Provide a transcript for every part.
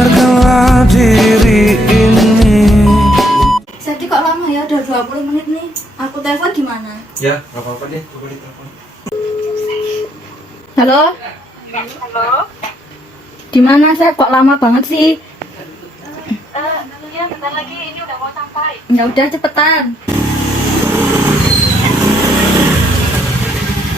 Biarkanlah diri ini. Jadi kok lama ya, udah 20 menit nih. Aku telepon gimana? Ya, gak apa-apa deh, coba ditelepon. Halo? Halo? Gimana saya kok lama banget sih? Ya bentar lagi ini udah mau sampai. Ya udah cepetan.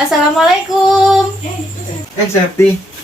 Assalamualaikum. Septi.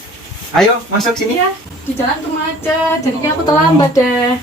Ayo, masuk sini. Iya, di jalan tuh macet, jadinya aku terlambat deh.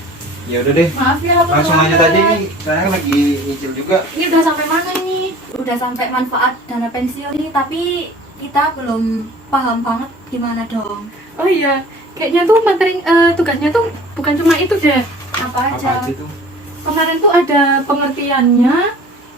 Ya udah deh. Maaf ya aku Langsung terlambat. lanjut aja nih. Saya lagi nyicil juga. Ini udah sampai mana nih? Udah sampai manfaat dana pensiun nih, tapi kita belum paham banget gimana dong. Oh iya, kayaknya tuh materi tugasnya tuh bukan cuma itu deh. Apa Apa aja? aja tuh? Kemarin tuh ada pengertiannya,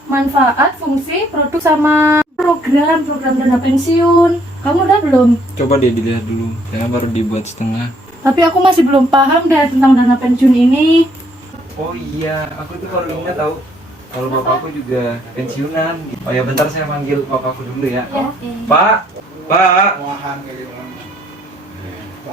manfaat, fungsi, produk sama program dana pensiun. Kamu udah belum? Coba deh dilihat dulu. Saya baru dibuat setengah. Tapi aku masih belum paham deh tentang dana pensiun ini. Oh iya, aku tuh baru ingat tahu. Kalau bapakku juga pensiunan. Oh ya, bentar saya panggil bapakku dulu ya. Oke. Pak, Pak.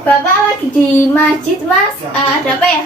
Bapak lagi di masjid, Mas. Ada apa ya?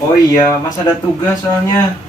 Oh iya, Mas ada tugas soalnya.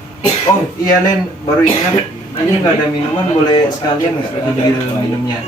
Oh iya Len, baru ingat. Ini nggak ada minuman, boleh sekalian nggak ambil minumnya?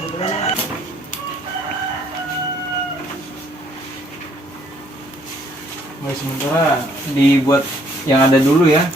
Oh sementara dibuat yang ada dulu ya.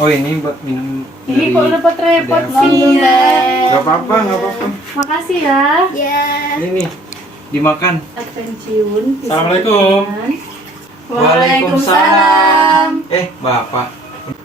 Oh ini buat minum. Ini kok repot-repot dari sih. Iya. Gak apa-apa, gak apa-apa. Makasih ya. Ya. Ini nih, dimakan. Pensiun. bisa Assalamualaikum. kan? Waalaikumsalam. Bapak.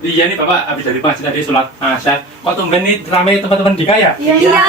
Iya nih Bapak, habis dari masjid tadi sholat Asyar. Kok tumben nih ramai teman-teman Dika ya? Iya.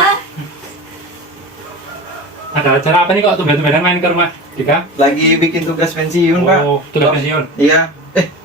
Ada acara apa nih kok tumben-tumbenan main ke rumah Dika? Lagi bikin tugas pensiun, Pak. Oh, tugas pensiun. Iya.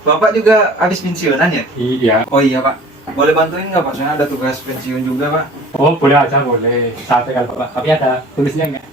Bapak juga habis pensiunan ya? Iya. Oh iya, Pak. Boleh bantuin nggak, Pak? Soalnya ada tugas pensiun juga, Pak. Oh, boleh aja, boleh. Santai kalau Bapak. Tapi ada tulisnya nggak?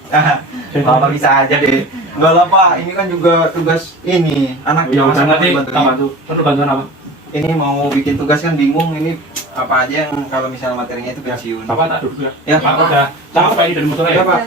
Bapak bisa aja deh. Enggak lah, Pak. Ini kan juga tugas ini. Anak Ya udah nanti bantuin. kita bantu. Perlu bantuan apa? Ini mau bikin tugas kan bingung. Ini apa aja yang kalau misalnya materinya itu pensiun. Bapak tak duduk ya? Ya, Bapak udah cakep Pak ini dari motor Ya, ya? Pak.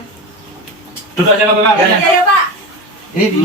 Duduk aja Bapak. Ya, Ya. Iya, Pak. Ini di.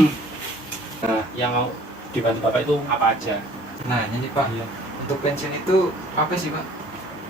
Nah, yang mau dibantu Bapak itu apa aja? Nah, jadi Pak. Iya. Untuk pensiun itu apa sih, Pak?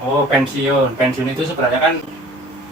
Oh, pensiun. Pensiun itu sebenarnya kan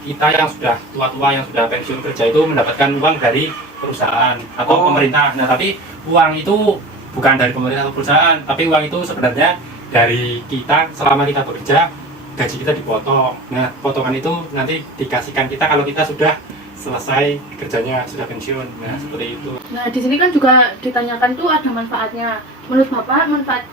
kita yang sudah tua-tua yang sudah pensiun kerja itu mendapatkan uang dari perusahaan atau Oh. pemerintah. Nah, tapi uang itu bukan dari pemerintah atau perusahaan, tapi uang itu sebenarnya dari kita selama kita bekerja, gaji kita dipotong. Nah, potongan itu nanti dikasihkan kita kalau kita sudah selesai kerjanya, sudah pensiun. Nah, seperti itu. Nah, di sini kan juga ditanyakan tuh ada manfaatnya. Menurut Bapak, manfaat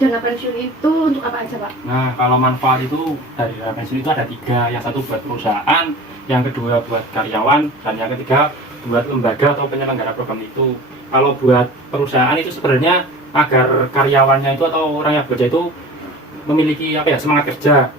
dana pensiun itu untuk apa aja, Pak? Nah, kalau manfaat itu dari dana pensiun itu ada 3. Yang satu buat perusahaan, yang kedua buat karyawan, dan yang ketiga buat lembaga atau penyelenggara program itu. Kalau buat perusahaan itu sebenarnya agar karyawannya itu atau orang yang bekerja itu memiliki semangat kerja.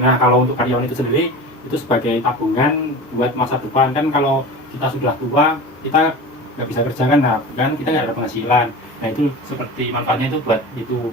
Nah, kalau untuk karyawan itu sendiri itu sebagai tabungan buat masa depan. Kan kalau kita sudah tua, kita nggak bisa kerja kan kita nggak ada penghasilan. Nah, itu seperti manfaatnya itu buat itu.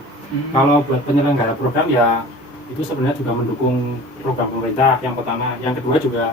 Kalau buat penyelenggara program ya itu sebenarnya juga mendukung program pemerintah yang pertama. Yang kedua juga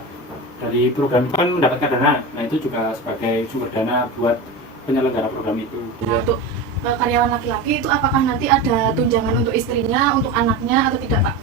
dari program itu kan mendapatkan dana. Nah, itu juga sebagai sumber dana buat penyelenggara program itu. Nah, untuk karyawan laki-laki itu apakah nanti ada tunjangan untuk istrinya, untuk anaknya atau tidak, Pak?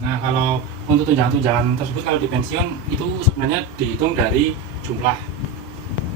Nah, kalau untuk tunjangan-tunjangan tersebut kalau di pensiun itu sebenarnya dihitung dari jumlah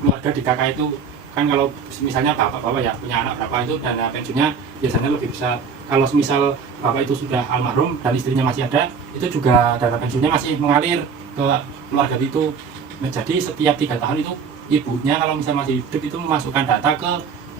keluarga di kakak itu. Kan kalau misalnya bapak-bapak ya punya anak berapa itu dana pensiunnya biasanya lebih besar. Kalau misal bapak itu sudah almarhum dan istrinya masih ada, itu juga dana pensiunnya masih mengalir ke keluarga itu. Nah, jadi setiap 3 tahun itu ibunya kalau misal masih hidup itu memasukkan data ke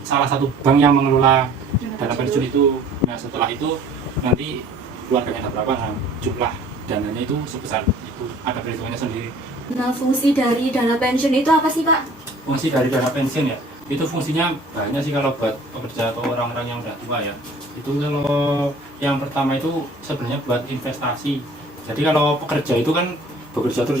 salah satu bank yang mengelola dana pensiun itu. Nah, setelah itu nanti keluarganya ada berapa, nah, jumlah dananya itu sebesar itu, ada perhitungannya sendiri. Nah, fungsi dari dana pensiun itu apa sih, Pak? Fungsi dari dana pensiun ya, itu fungsinya banyak sih kalau buat pekerja atau orang-orang yang udah tua ya. Itu kalau yang pertama itu sebenarnya buat investasi. Jadi kalau pekerja itu kan bekerja terus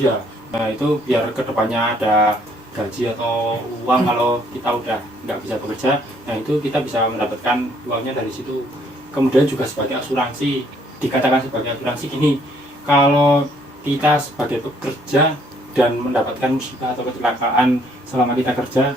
ya, nah itu biar kedepannya ada gaji atau uang kalau kita udah nggak bisa bekerja, nah itu kita bisa mendapatkan uangnya dari situ. Kemudian juga sebagai asuransi, dikatakan sebagai asuransi gini, kalau kita sebagai pekerja dan mendapatkan musibah atau kecelakaan selama kita kerja,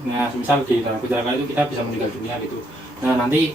Nah, misal di dalam kecelakaan itu kita bisa meninggal dunia gitu. Nah, nanti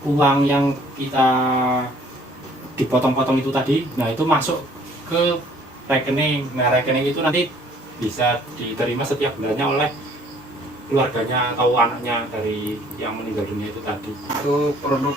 uang yang kita dipotong-potong itu tadi, nah itu masuk ke rekening. Nah, rekening itu nanti bisa diterima setiap bulannya oleh keluarganya atau anaknya dari yang meninggal dunia itu tadi. Itu produk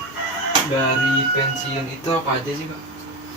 dari pensiun itu apa aja sih, Pak?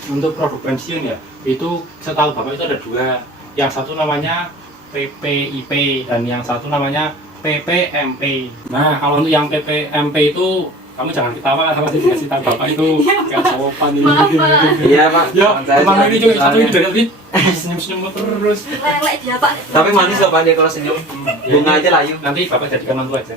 Untuk produk pensiun ya, itu setahu Bapak itu ada dua. Yang satu namanya PPIP dan yang satu namanya PPMP. Nah, kalau untuk yang PPMP itu kamu jangan ketawa, sama saya dikasih tahu Bapak itu nggak jawaban ini. Maaf, Pak. Iya, Pak. Ya, teman ini juga satu ini soalnya. dari tadi senyum-senyum terus. Lelek dia Pak. Tapi manis loh Pak dia kalau senyum. Bunga aja layu. Nanti Bapak jadikan mantu aja.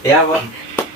Iya, Pak.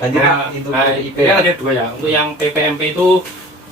Lanjut Pak, Nah, itu nah, IP. ya ada dua ya. Untuk yang PPMP itu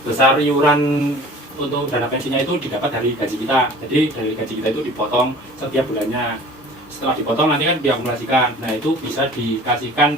besar iuran untuk dana pensiunnya itu didapat dari gaji kita. Jadi dari gaji kita itu dipotong setiap bulannya. Setelah dipotong nanti kan diakumulasikan. Nah, itu bisa dikasihkan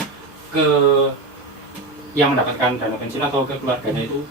ke yang mendapatkan dana pensiun atau ke keluarganya itu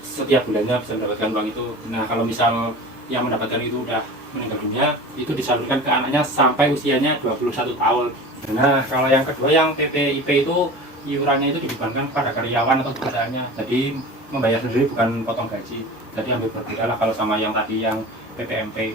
setiap bulannya bisa mendapatkan uang itu. Nah, kalau misal yang mendapatkan itu udah meninggal dunia, itu disalurkan ke anaknya sampai usianya 21 tahun. Nah, kalau yang kedua yang PPIP itu iurannya itu dibebankan kepada karyawan atau pekerjaannya. Jadi membayar sendiri bukan potong gaji. Jadi hampir berbeda lah kalau sama yang tadi yang PPMP.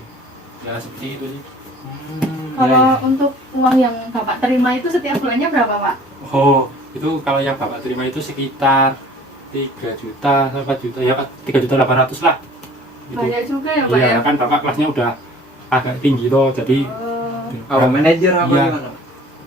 Ya seperti itu sih. Kalau untuk uang yang Bapak terima itu setiap bulannya berapa, Pak? Oh, itu kalau yang Bapak terima itu sekitar 3 juta, 4 juta, ya 3.800.000 lah. Itu. Banyak juga ya, Pak Iya, ya? kan Bapak kelasnya udah agak tinggi toh, jadi Apa manajer apa Iya. gimana?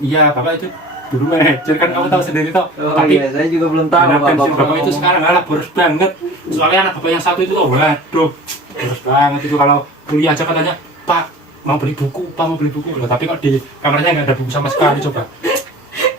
iya Bapak itu dulu manajer kan kamu tahu sendiri toh. Oh Tapi iya, saya juga belum tahu dana Pak. pensiun Bapak itu sekarang malah boros banget. Soalnya anak Bapak yang satu itu tuh, waduh, boros banget itu kalau kuliah aja katanya, Pak mau beli buku, Pak mau beli buku. Loh, tapi kok di kamarnya nggak ada buku sama sekali coba.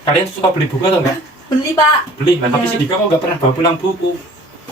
Kalian suka beli buku atau enggak? Beli Pak. Beli, nah, tapi Iya. si Dika kok nggak pernah bawa pulang buku.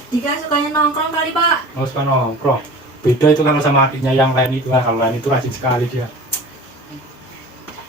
Dika sukanya nongkrong kali Pak. Oh, suka nongkrong. Beda itu kalau sama adiknya yang lain itu lah. Kalau lain itu rajin sekali dia.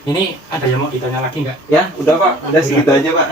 Ini ada yang mau ditanya lagi nggak? Ya, udah Pak. Udah segitu aja Pak.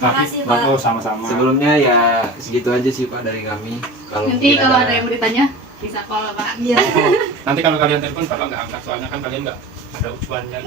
Makasih, Pak. Oh, sama-sama. Sebelumnya ya segitu aja sih Pak dari kami. Nanti mungkin kalau ada yang mau ditanya, bisa call, Pak. Iya. Oh, nanti kalau kalian telepon Bapak nggak angkat soalnya kan kalian nggak ada ujuannya.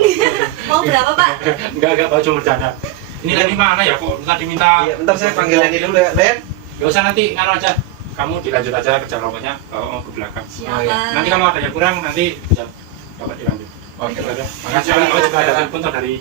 Mau berapa Pak? Nggak Pak, cuma bercanda. Ini Leni mana ya kok tadi minta? Iya, bentar saya panggil Leni dulu ya, Len. Nggak usah nanti ngaruh aja. Kamu dilanjut aja kerja kelompoknya, Bapak mau ke belakang. Oh, iya. Siapa? Nanti kalau ada yang kurang nanti bisa Bapak dilanjut. Oke, Oke, makasih Pak. Kalau juga ada telepon tuh dari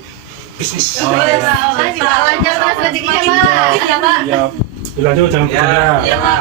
bisnis. Oh, iya. Makasih, Pak. Lancar terus rezekinya, Pak. Iya Pak. Iya, dilanjut jangan Ya. bercanda. Iya Pak.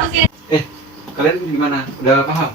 Kalian gimana? Udah paham?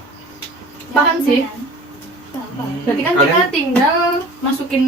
Paham sih. Bapak. Berarti kan Kalian- kita tinggal masukin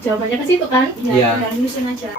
jawabannya ke situ kan? Iya. Iya, udah nyusun aja.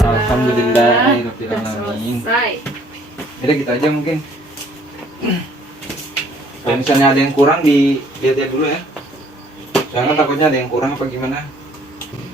Alhamdulillah, Udah alamin. selesai. Jadi gitu aja mungkin. Kalau misalnya ada yang kurang dilihat dulu ya. Soalnya takutnya ada yang kurang apa gimana.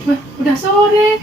Wah, udah sore.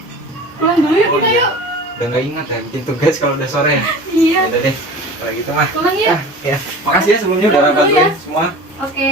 Pulang dulu yuk kita yuk. Udah nggak ingat ya bikin tugas kalau udah sore ya. Iya. Udah deh. Kalau gitu mah. Pulang yuk. Ya. Makasih ya sebelumnya udah Pulang dulu bantuin ya. semua. Oke.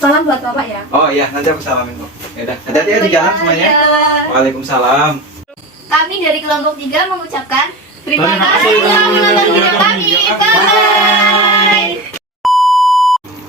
Salam buat Bapak ya. Oh iya, nanti aku salamin kok. Ya udah. Hati-hati ya di jalan semuanya. Iya. Waalaikumsalam. Kami dari kelompok 3 mengucapkan Terima Terima kasih kasih telah menonton video telah kami. menonton video Bye.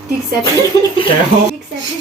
Diksepsi. Cewek. Diksepsi.